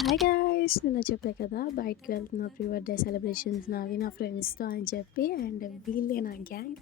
Hi guys! నిన్న చెప్పా కదా బయటికి వెళ్తున్నా ప్రీ బర్త్‌డే సెలబ్రేషన్స్ నావి నా ఫ్రెండ్స్‌తో అని చెప్పి. అండ్ వీళ్ళే నా gang.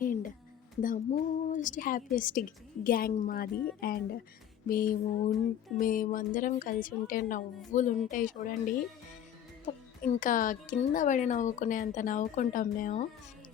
And the most happiest gang మాది. అండ్ మేము మేమందరం కలిసి ఉంటే నవ్వులుంటాయి చూడండి. ఇంకా కింద పడి నవ్వుకునేంత నవ్వుకుంటాం మేము.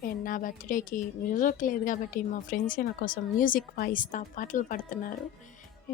అండ్ నా బర్త్‌డేకి మ్యూజిక్ లేదు కాబట్టి మా ఫ్రెండ్సే నా కోసం మ్యూజిక్ వాయిస్తా పాటలు పాడుతున్నారు.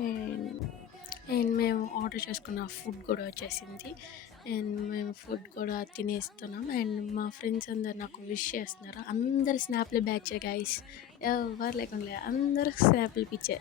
అండ్ అండ్ మేము ఆర్డర్ చేసుకున్న ఫుడ్ కూడా వచ్చేసింది. అండ్ మేము ఫుడ్ కూడా తినేస్తున్నాం. అండ్ మా ఫ్రెండ్స్ అందరు నాకు విష్ చేస్తున్నారు. అందరు స్నాప్‌లు బ్యాచే గైస్. ఎవ్వరు లేకుండా అందరూ స్నాప్‌లు పిచ్చే.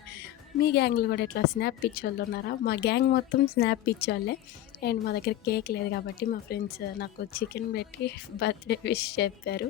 మీ గ్యాంగ్‌లో కూడా ఇట్లా స్నాప్ పిచ్చోళ్ళు ఉన్నారా? మా గ్యాంగ్ మొత్తం స్నాప్ పిచ్చోళ్ళే. అండ్ మా దగ్గర కేక్ లేదు కాబట్టి మా ఫ్రెండ్స్ నాకు చికెన్ పెట్టి బర్త్‌డే విష్ చెప్పారు.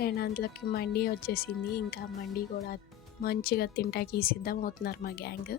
అండ్ అందులోకి మండీ వచ్చేసింది. ఇంకా మండీ కూడా మంచిగా తింటాకి సిద్ధమవుతున్నారు మా గ్యాంగ్.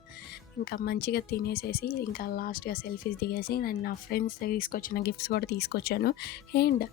ఇంకా మంచిగా తినేసేసి ఇంకా లాస్ట్‌గా సెల్ఫీస్ దిగేసి నేను నా ఫ్రెండ్స్ తీసుకొచ్చిన గిఫ్ట్స్ కూడా తీసుకొచ్చాను. And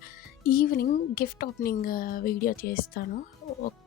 evening gift opening video చేస్తాను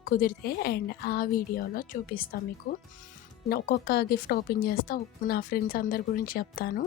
కుదిరితే. అండ్ ఆ వీడియోలో చూపిస్తా మీకు. ఒక్కొక్క గిఫ్ట్ ఓపెన్ చేస్తా. నా ఫ్రెండ్స్ అందరి గురించి చెప్తాను.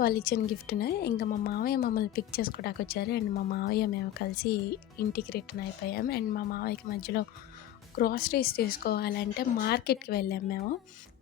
వాళ్ళు ఇచ్చిన గిఫ్ట్‌ని. ఇంకా మా మావయ్య మమ్మల్ని పిక్ చేసుకోవడానికి వచ్చారు. అండ్ మా మావయ్య మేము కలిసి ఇంటికి రిటర్న్ అయిపోయాం. అండ్ మా మావయ్యకి మధ్యలో గ్రోసరీస్ తీసుకోవాలంటే మార్కెట్‌కి వెళ్ళాం మేము.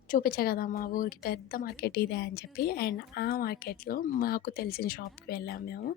చూపించా కదా మా ఊరికి పెద్ద మార్కెట్ ఇదే అని చెప్పి. అండ్ ఆ మార్కెట్‌లో మాకు తెలిసిన షాప్‌కి వెళ్ళాం మేము.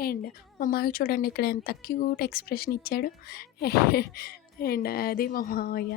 అండ్ మా మావయ్య చూడండి ఇక్కడ ఎంత క్యూట్ ఎక్స్‌ప్రెషన్ ఇచ్చాడు. అండ్ అది మా మావయ్య.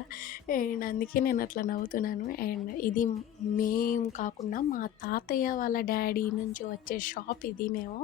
అండ్ అందుకే నేను అట్లా నవ్వుతున్నాను. అండ్ ఇది మేము కాకుండా మా తాతయ్య వాళ్ళ డ్యాడీ నుంచి వచ్చే షాప్ ఇది. మేము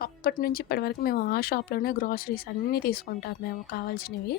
అప్పటి నుంచి ఇప్పటి వరకు మేము ఆ షాప్‌లోనే గ్రోసరీస్ అన్నీ తీసుకుంటాం మేము కావాల్సినవి.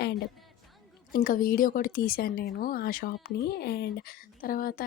అండ్ ఇంకా వీడియో కూడా తీశాను నేను ఆ షాప్‌ని. అండ్ తర్వాత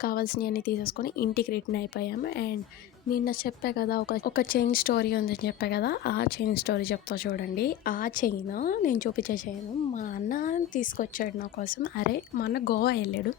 కావాల్సినయన్నీ తీసేసుకొని ఇంటికి రిటర్న్ అయిపోయాము. అండ్ నిన్న చెప్పా కదా ఒక చైన్ స్టోరీ ఉందని చెప్పా కదా! ఆ చైన్ స్టోరీ చెప్తా చూడండి. ఆ చైను నేను చూపించే చైను మా అన్న తీసుకొచ్చాడు నా కోసం. అరే! మా అన్న గోవా ఎళ్ళాడు.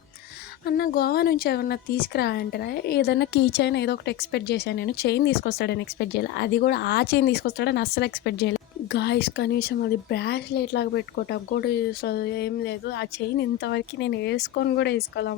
అన్న గోవా నుంచి ఏమన్నా తీసుకురా అంటేరా ఏదన్నా కీ చైన్ ఏదో ఒకటి ఎక్స్‌పెక్ట్ చేశాను నేను. చైన్ తీసుకొస్తాడని ఎక్స్‌పెక్ట్ చేయలే. అది కూడా ఆ చైన్ తీసుకొస్తాడని అస్సలు ఎక్స్‌పెక్ట్ చేయలే. గాయ్స్ కనీసం అది బ్రాస్లెట్ లాగా పెట్టుకోవటానికి కూడా అసలు ఏం లేదు. ఆ చైన్ ఇంతవరకు నేను వేసుకొని కూడా వేసుకోలే.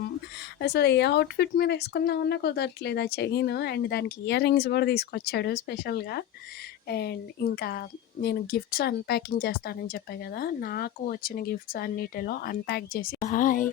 అసలు ఏ అవుట్‌ఫిట్ మీద వేసుకుందామన్నా కుదరట్లేదు ఆ చైను. అండ్ దానికి ఇయర్ రింగ్స్ కూడా తీసుకొచ్చాడు స్పెషల్‌గా. అండ్ ఇంకా నేను గిఫ్ట్స్ అన్‌ప్యాకింగ్ చేస్తానని చెప్పా కదా! నాకు వచ్చిన గిఫ్ట్స్ అన్నిటిలో అన్‌ప్యాక్ చేసి bye.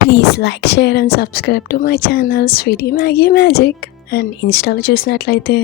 Please like, share and subscribe to my channel Sweety Maggie Magic. And ఇన్‌స్టాలో చూసినట్లయితే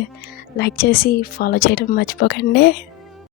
లైక్ చేసి ఫాలో చేయడం మర్చిపోకండి.